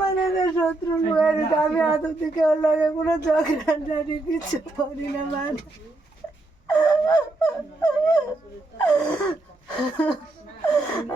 মানে শত্রু লুয়ে আমি আদৌ থেকে ওর লগে কোনো ঝগড়া জানি কিছু করি না মানে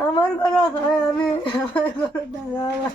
আমার কোনো হয় আমি আমার কোনো টাকা আমার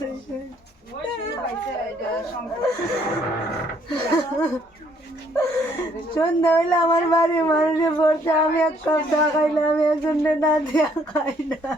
সন্ধ্যা হইলে আমার বাড়ির মানুষে পড়তে আমি এক কাপ চা খাইলে আমি একজনে না দিয়া খাই না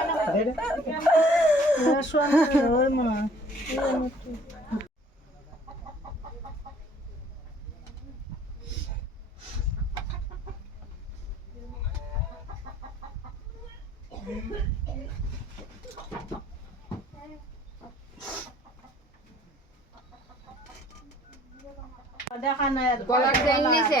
গলার চেইন নিছে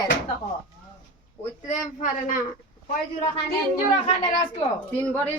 উঠতে পারে না কয় জোড়া খানে 3 জোড়া খানে রাখলো 3 ভরি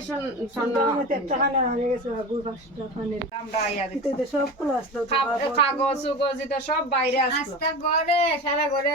স্বর্ণ একটা খানে হারিয়ে গেছে বাবু 5টা খানে আমরা আইয়া এতে সবগুলো আসলো তো কাগজ উগজ এটা সব বাইরে আসলো আজকে ঘরে সারা ঘরে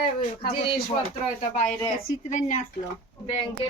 জিনিসপত্র এটা বাইরে চিত্রেন আসলো ব্যাংকের